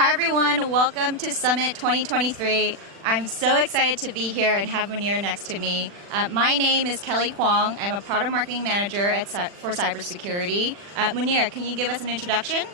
Hi everyone, welcome to Summit 2023. I'm so excited to be here and have Munir next to me. My name is Kelly Huang. I'm a product marketing manager for cybersecurity. Munir, can you give us an introduction?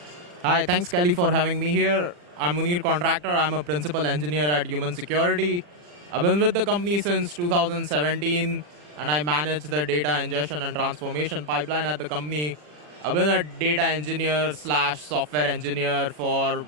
Hi, thanks Kelly for having me here. I'm Munir, contractor. I'm a principal engineer at Human Security. I've been with the company since 2017 and I manage the data ingestion and transformation pipeline at the company. I've been a data engineer slash software engineer for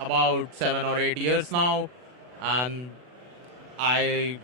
about 7 or 8 years now, and I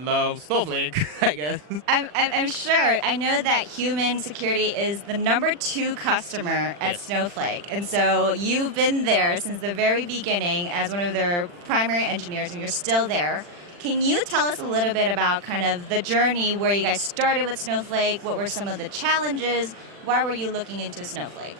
love Snowflake, I guess. I'm sure. I know that human security is the #2 customer at Yes. Snowflake. And so you've been there since the very beginning as one of their primary engineers, and you're still there. Can you tell us a little bit about kind of the journey where you guys started with Snowflake? What were some of the challenges? Why were you looking into Snowflake?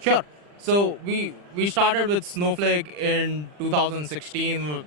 Sure. So we started with Snowflake in 2016.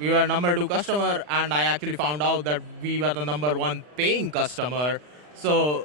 We were #2 customer, and I actually found out that we were the #1 paying customer. So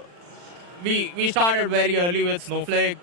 we started very early with Snowflake.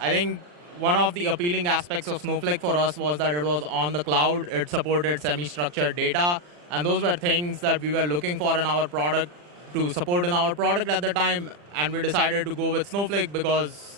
I think one of the appealing aspects of Snowflake for us was that it was on the cloud. It supported semi-structured data, and those were things that we were looking for in our product to support in our product at the time. And we decided to go with Snowflake because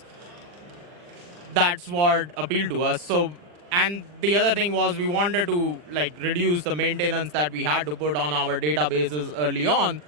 that's what appealed to us. So, and the other thing was we wanted to reduce the maintenance that we had to put on our databases early on,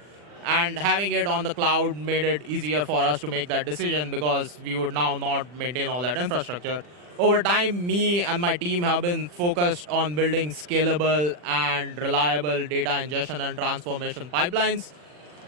and having it on the cloud made it easier for us to make that decision because we would now not maintain all that infrastructure. Over time, me and my team have been focused on building scalable and reliable data ingestion and transformation pipelines.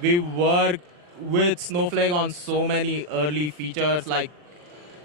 We work with Snowflake on so many early features like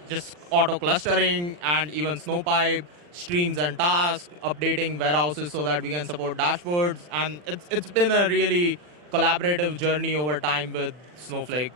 just auto clustering and even Snowpipe, streams and tasks, updating warehouses so that we can support dashboards. And it's been a really collaborative journey over time with Snowflake.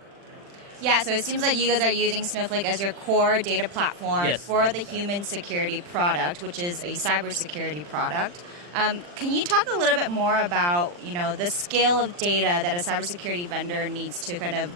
Yeah, so it seems like you guys are using Snowflake as your core data platform Yes. for the human security product, which is a cybersecurity product. Can you talk a little bit more about, the scale of data that a cybersecurity vendor needs to kind of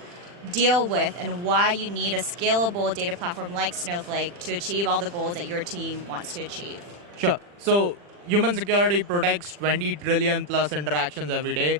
deal with, and why you need a scalable data platform like Snowflake to achieve all the goals that your team wants to achieve? Sure. So human security protects 20 trillion plus interactions every day.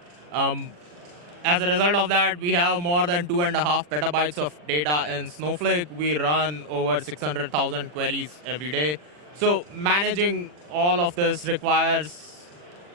As a result of that, we have more than 2.5 petabytes of data in Snowflake. We run over 600,000 queries every day. So managing all of this requires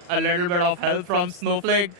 a little bit of help from Snowflake.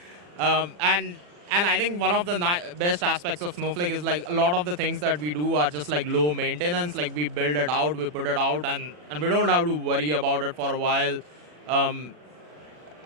And I think one of the best aspects of Snowflake is a lot of the things that we do are just low maintenance. Like we build it out, we put it out, and we don't have to worry about it for a while.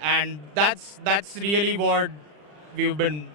And that's really what we've been.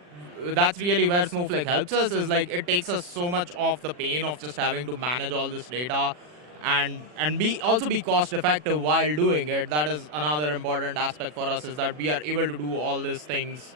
That's really where Snowflake helps us. Is it takes us so much of the pain of just having to manage all this data, and be cost effective while doing it. That is another important aspect for us. Is that we are able to do all these things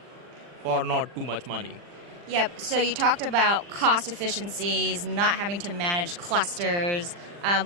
for not too much money. Yep, so you talked about cost efficiencies, not having to manage clusters.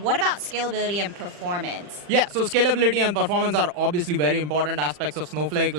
What about scalability and performance? Yeah, so scalability and performance are obviously very important aspects of Snowflake.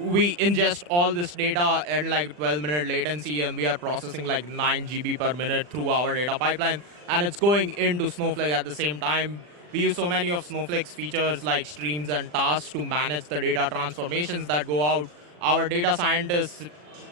We ingest all this data at 12-minute latency, and we are processing 9 GB per minute through our data pipeline, and it's going into Snowflake at the same time. We use so many of Snowflake's features like streams and tasks to manage the data transformations that go out. Our data scientists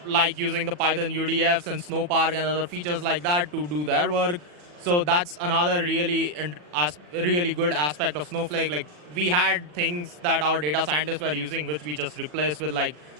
like using the Python UDFs and Snowpark and other features like that to do their work. So that's another really good aspect of Snowflake. We had things that our data scientists were using, which we just replaced with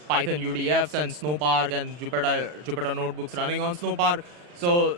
Python UDFs and Snowpark and Jupyter notebooks running on Snowpark. So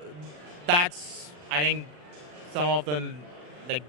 that's, I think, some of the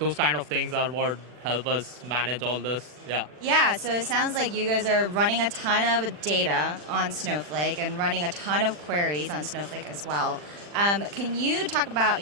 those kind of things are what help us manage all this. Yeah. Yeah, so it sounds like you guys are running a ton of data on Snowflake and running a ton of queries on Snowflake as well. Can you talk about,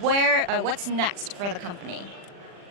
what's next for the company?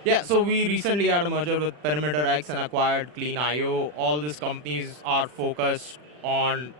Yeah, so we recently had a merger with Perimeter X and acquired Clean.io. All these companies are focused on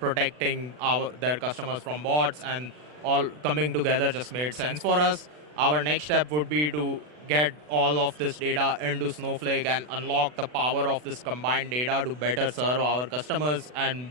protecting their customers from bots, and all coming together just made sense for us. Our next step would be to get all of this data into Snowflake and unlock the power of this combined data to better serve our customers and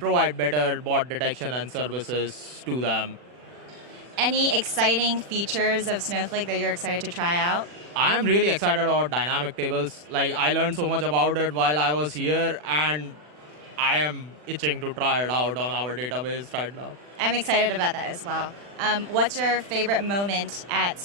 provide better bot detection and services to them. Any exciting features of Snowflake that you're excited to try out? I'm really excited about dynamic tables. Like, I learned so much about it while I was here, and I am itching to try it out on our database right now. I'm excited about that as well. What's your favorite moment at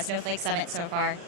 Snowflake Summit so far?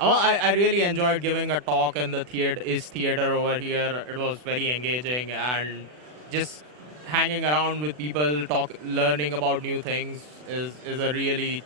Oh, I really enjoyed giving a talk in the theater over here. It was very engaging, and just hanging around with people, learning about new things is a really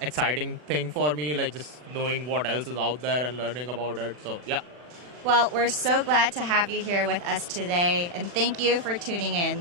exciting thing for me. Like, just knowing what else is out there and learning about it. So yeah. Well, we're so glad to have you here with us today, and thank you for tuning in.